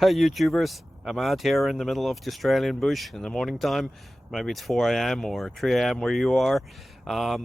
Hey YouTubers, I'm out here in the middle of the Australian bush in the morning time. Maybe it's 4 a.m. or 3 a.m. where you are.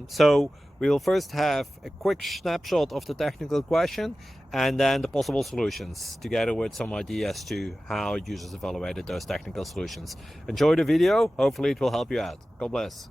So we will first have a quick snapshot of the technical question and then the possible solutions, together with some ideas to how users evaluated those technical solutions. Enjoy the video, hopefully it will help you out. God bless.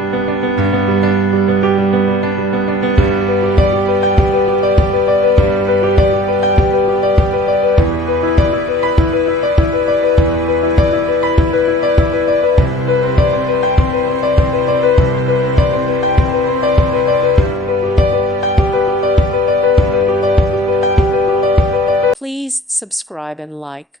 Please subscribe and like.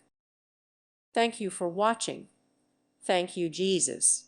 Thank you for watching. Thank you, Jesus.